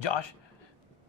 Josh,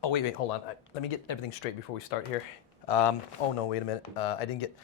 oh wait, hold on. Let me get everything straight before we start here. Oh no, wait a minute. I didn't get,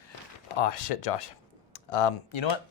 shit, Josh. You know what?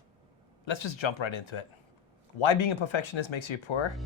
Let's just jump right into it. Why being a perfectionist makes you poor?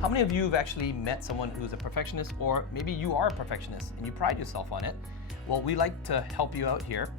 How many of you have actually met someone who's a perfectionist, or maybe you are a perfectionist and you pride yourself on it? Well, we like to help you out here.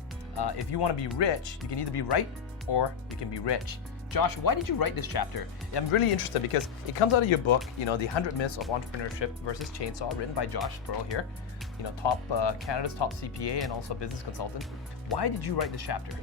If you want to be rich, you can either be right or you can be rich. Josh, why did you write this chapter? I'm really interested because it comes out of your book, you know, The 100 Myths of Entrepreneurship versus Chainsaw, written by Josh Spurrell here, you know, Canada's top CPA and also business consultant. Why did you write this chapter?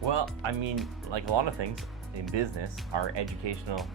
Well, I mean, like a lot of things in business, our educational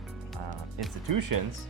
institutions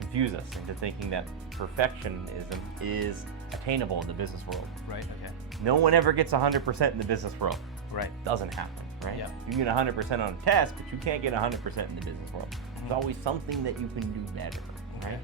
confuse us into thinking that perfectionism is attainable in the business world. Right, okay. No one ever gets 100% in the business world. Right. Doesn't happen, right? Yeah. You can get 100% on a test, but you can't get 100% in the business world. There's always something that you can do better, right?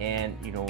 And, you know,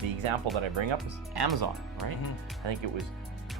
the example that I bring up is Amazon, right? I think it was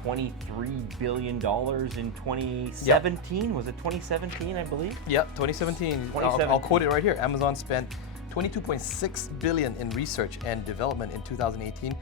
$23 billion in 2017. Yep. Was it 2017, I believe? Yep, 2017. I'll quote it right here. Amazon spent $22.6 billion in research and development in 2018.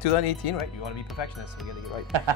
2018, right? You want to be perfectionist, so we got to get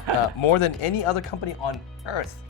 right. More than any other company on earth.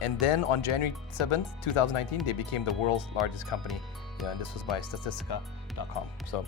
And then on January 7th, 2019, they became the world's largest company. Yeah, and this was by Statistica.com. So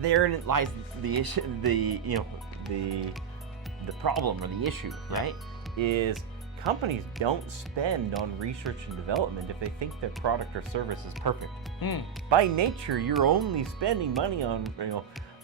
therein lies the issue, the problem or the issue, right? Is companies don't spend on research and development if they think their product or service is perfect. By nature, you're only spending money on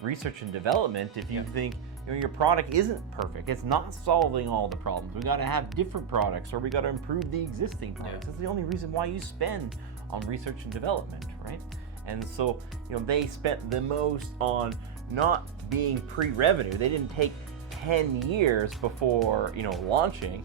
research and development if you think your product isn't perfect. It's not solving all the problems. We got to have different products, or we got to improve the existing products. That's the only reason why you spend on research and development, right? And so, they spent the most on not being pre-revenue. They didn't take 10 years before launching.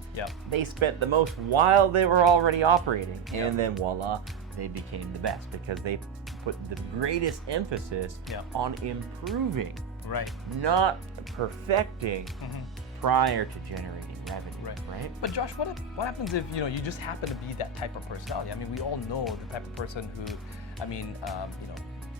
They spent the most while they were already operating, and then voila, they became the best because they put the greatest emphasis on improving, not perfecting prior to generating revenue, right? But Josh, what happens if you just happen to be that type of personality? I mean, we all know the type of person who,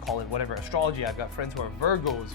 call it whatever, astrology. I've got friends who are Virgos,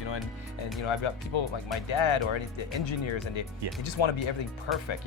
and I've got people like my dad or any engineers, and they just want to be everything perfect,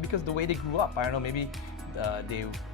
because the way they grew up. I don't know, maybe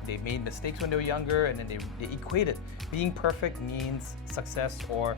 they made mistakes when they were younger, and then they equated being perfect means success, or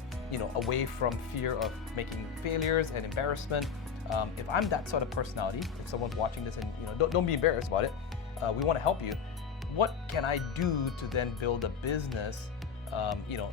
away from fear of making failures and embarrassment. If I'm that sort of personality, if someone's watching this and don't be embarrassed about it, we want to help you. What can I do to then build a business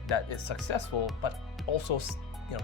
that is successful, but also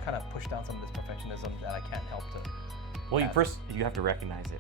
kind of push down some of this perfectionism that I can't help to? Well, you have to recognize it.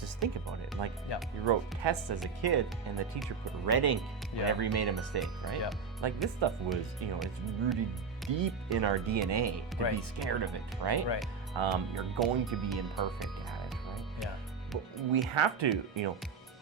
Just think about it. Like you wrote tests as a kid, and the teacher put red ink whenever you made a mistake, right? Like this stuff was, it's rooted deep in our DNA to be scared of it, right? You're going to be imperfect at it, right? But we have to,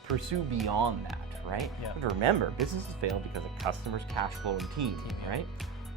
pursue beyond that, right? And remember, businesses fail because of customers, cash flow, and team, right?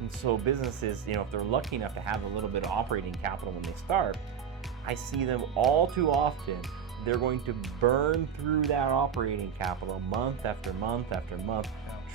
And so businesses, if they're lucky enough to have a little bit of operating capital when they start, I see them all too often. They're going to burn through that operating capital month after month after month,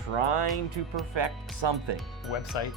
trying to perfect something. Website.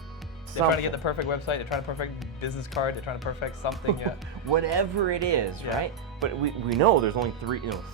They're trying to get the perfect website. They're trying to perfect business card. They're trying to perfect something. Whatever it is, right? But we know there's only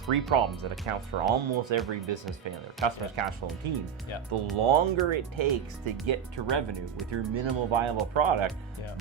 three problems that accounts for almost every business failure: customers, cash flow, and team. The longer it takes to get to revenue with your minimal viable product,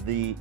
the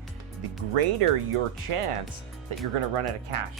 greater your chance that you're going to run out of cash,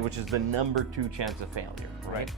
which is the number 2 chance of failure, right?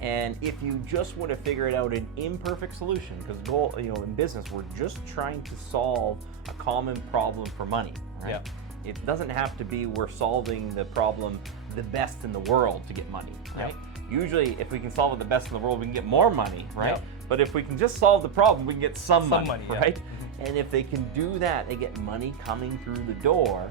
And if you just want to figure it out an imperfect solution, because in business we're just trying to solve a common problem for money, right? It doesn't have to be we're solving the problem the best in the world to get money, right? Usually, if we can solve it the best in the world, we can get more money, right? But if we can just solve the problem, we can get some money, right? And if they can do that, they get money coming through the door,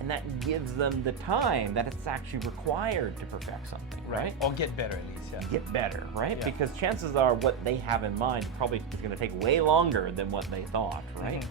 and that gives them the time that it's actually required to perfect something, right? Or get better at least, Get better, right? Because chances are what they have in mind probably is going to take way longer than what they thought, right?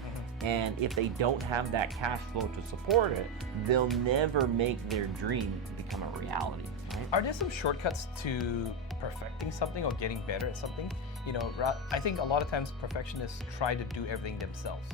And if they don't have that cash flow to support it, they'll never make their dream become a reality, right? Are there some shortcuts to perfecting something or getting better at something. You know, I think a lot of times perfectionists try to do everything themselves.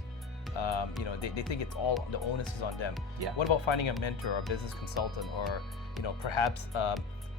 You know, they think it's all, the onus is on them. Yeah. What about finding a mentor or a business consultant, or, you know, perhaps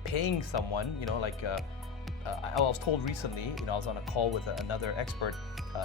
paying someone, you know, like I was told recently, you know, I was on a call with another expert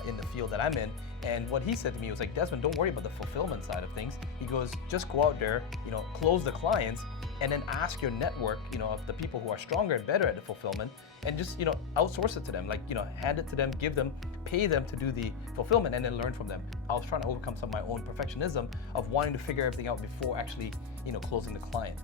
in the field that I'm in, and what he said to me was like, Desmond, don't worry about the fulfillment side of things. He goes, just go out there, you know, close the clients, and then ask your network, you know, of the people who are stronger and better at the fulfillment, and just, you know, outsource it to them. Like, you know, hand it to them, give them, pay them to do the fulfillment, and then learn from them. I was trying to overcome some of my own perfectionism of wanting to figure everything out before actually, you know, closing the client.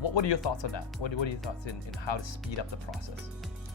What are your thoughts on that? What are your thoughts in how to speed up the process?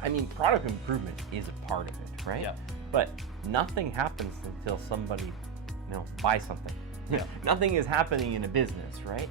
I mean, product improvement is a part of it, right? Yeah. But nothing happens until somebody, you know, buys something. Yeah. Nothing is happening in a business, right?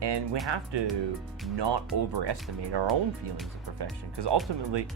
And we have to not overestimate our own feelings of perfection, because ultimately,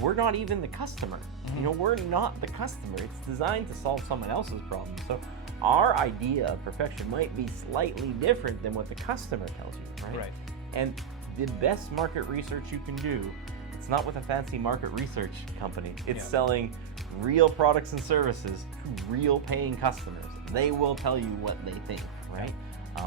we're not even the customer. You know, we're not the customer. It's designed to solve someone else's problem. So our idea of perfection might be slightly different than what the customer tells you, right? Right. And the best market research you can do, it's not with a fancy market research company. It's selling real products and services to real paying customers. They will tell you what they think, right?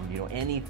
You know, any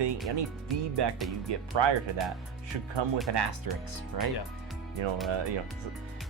feedback that you get prior to that should come with an asterisk, right? Yeah. You know,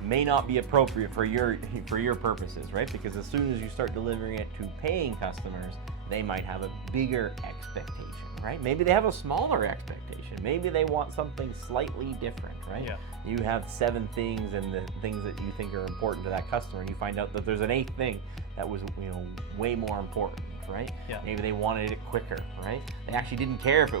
may not be appropriate for your purposes, right? Because as soon as you start delivering it to paying customers, they might have a bigger expectation, right? Maybe they have a smaller expectation. Maybe they want something slightly different, right? Yeah. You have 7 things, and the things that you think are important to that customer, and you find out that there's an 8th thing that was, you know, way more important, right? Yeah. Maybe they wanted it quicker, right? They actually didn't care if it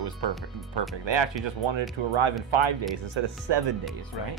was perfect. They actually just wanted it to arrive in 5 days instead of 7 days, right?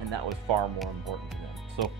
And that was far more important to them. So,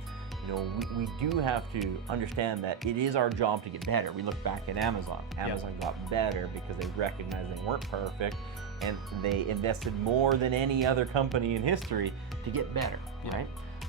you know, we do have to understand that it is our job to get better. We look back at Amazon. Amazon got better because they recognized they weren't perfect, and they invested more than any other company in history to get better, right?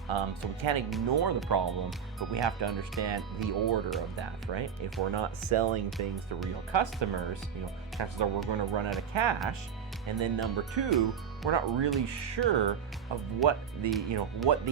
So we can't ignore the problem, but we have to understand the order of that, right? If we're not selling things to real customers, you know, chances are we're going to run out of cash. And then number 2, we're not really sure of what the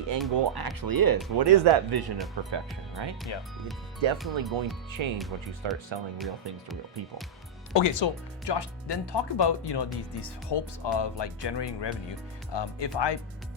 end goal actually is. What is that vision of perfection, right? Yeah. It's definitely going to change once you start selling real things to real people. Okay, so Josh, then talk about, you know, these hopes of like generating revenue.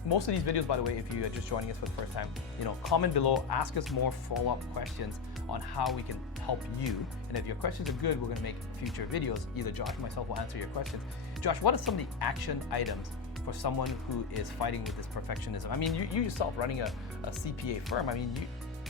Most of these videos, by the way, if you are just joining us for the first time, you know, comment below, ask us more follow-up questions on how we can help you. And if your questions are good, we're going to make future videos. Either Josh or myself will answer your questions. Josh, what are some of the action items for someone who is fighting with this perfectionism? I mean, you yourself running a CPA firm, I mean,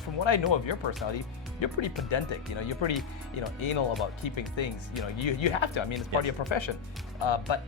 from what I know of your personality, you're pretty pedantic, you know, you're pretty, you know, anal about keeping things, you know, you have to, I mean, it's part of your profession. But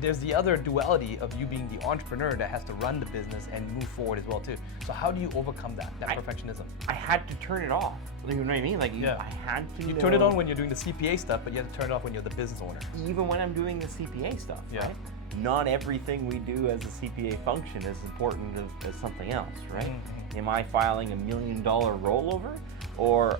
there's the other duality of you being the entrepreneur that has to run the business and move forward as well too. So how do you overcome that perfectionism? I had to turn it off. You know what I mean? Like, I had to. You turn it on when you're doing the CPA stuff, but you have to turn it off when you're the business owner. Even when I'm doing the CPA stuff, right? Not everything we do as a CPA function is important as something else, right? Mm-hmm. Am I filing $1 million rollover or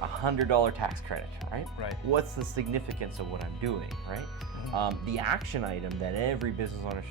$100 tax credit, right? Right. What's the significance of what I'm doing, right? Mm-hmm. The action item that every business owner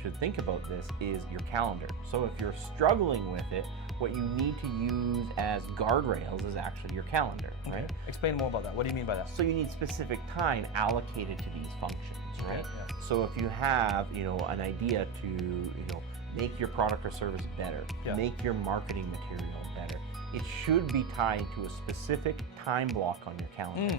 should think about this is your calendar. So if you're struggling with it, what you need to use as guardrails is actually your calendar, right? Okay. Explain more about that. What do you mean by that? So you need specific time allocated to these functions, right? Yeah. So if you have, you know, an idea to, you know, make your product or service better, make your marketing material better, it should be tied to a specific time block on your calendar,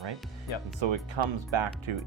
right? Yep. And so it comes back to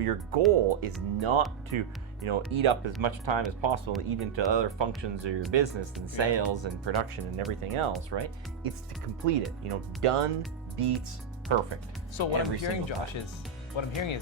your goal is not to, you know, eat up as much time as possible and eat into other functions of your business and sales and production and everything else, right? It's to complete it. You know, done beats perfect. So what I'm hearing, Josh, is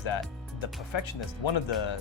that the perfectionist, one of the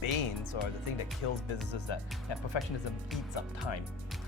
banes or the thing that kills businesses, that perfectionism eats up time.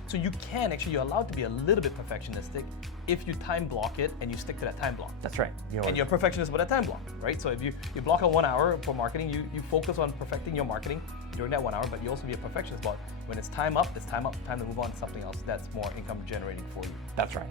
So you're allowed to be a little bit perfectionistic if you time block it and you stick to that time block. That's right. And you're a perfectionist about that time block, right? So if you block out 1 hour for marketing, you focus on perfecting your marketing during that 1 hour, but you also be a perfectionist about when it's time up, time to move on to something else that's more income generating for you. That's right.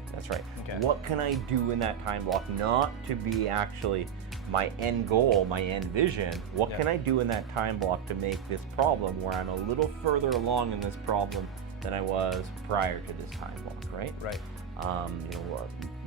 Okay. What can I do in that time block, not to be actually my end goal, my end vision? What can I do in that time block to make this problem where I'm a little further along in this problem than I was prior to this time block, right? Right.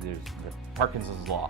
There's the Parkinson's law.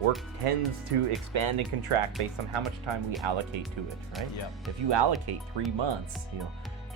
Work tends to expand and contract based on how much time we allocate to it, right? Yeah. If you allocate 3 months,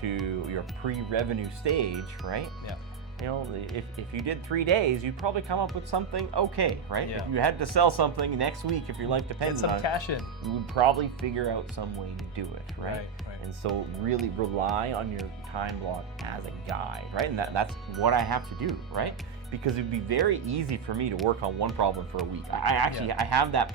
to your pre-revenue stage, right? Yeah. If you did 3 days, you'd probably come up with something okay, right? Yeah. If you had to sell something next week, if your life depended on it, some cash in. you would probably figure out some way to do it, right? Right. And so really rely on your time block as a guide, right? And that's what I have to do, right? Because it'd be very easy for me to work on one problem for a week. I have that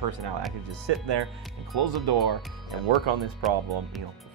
personality. I could just sit there and close the door and work on this problem,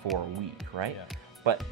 for a week, right? Yeah. But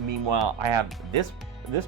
meanwhile, I have this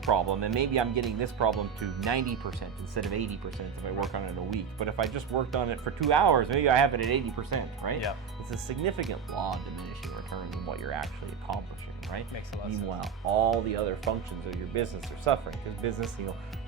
problem, and maybe I'm getting this problem to 90% instead of 80% if I work on it in a week. But if I just worked on it for 2 hours, maybe I have it at 80%, right? Yeah. It's a significant law of diminishing returns in what you're actually accomplishing, right? Makes a lot of sense. Meanwhile, all the other functions of your business are suffering because business,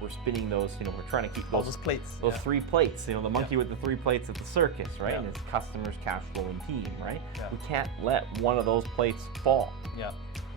we're spinning those, we're trying to keep those plates. Those 3 plates, the monkey with the 3 plates at the circus, right? Yeah. And it's customers, cash flow, and team, right? Yeah. We can't let one of those plates fall. Yeah.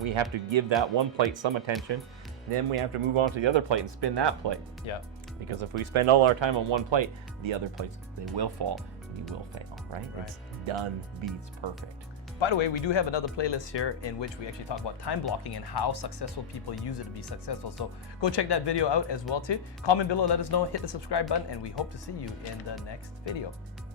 We have to give that one plate some attention. Then we have to move on to the other plate and spin that plate. Yeah. Because if we spend all our time on one plate, the other plates, they will fall. You will fail, right? It's done beats perfect. By the way, we do have another playlist here in which we actually talk about time blocking and how successful people use it to be successful. So go check that video out as well too. Comment below, let us know, hit the subscribe button, and we hope to see you in the next video.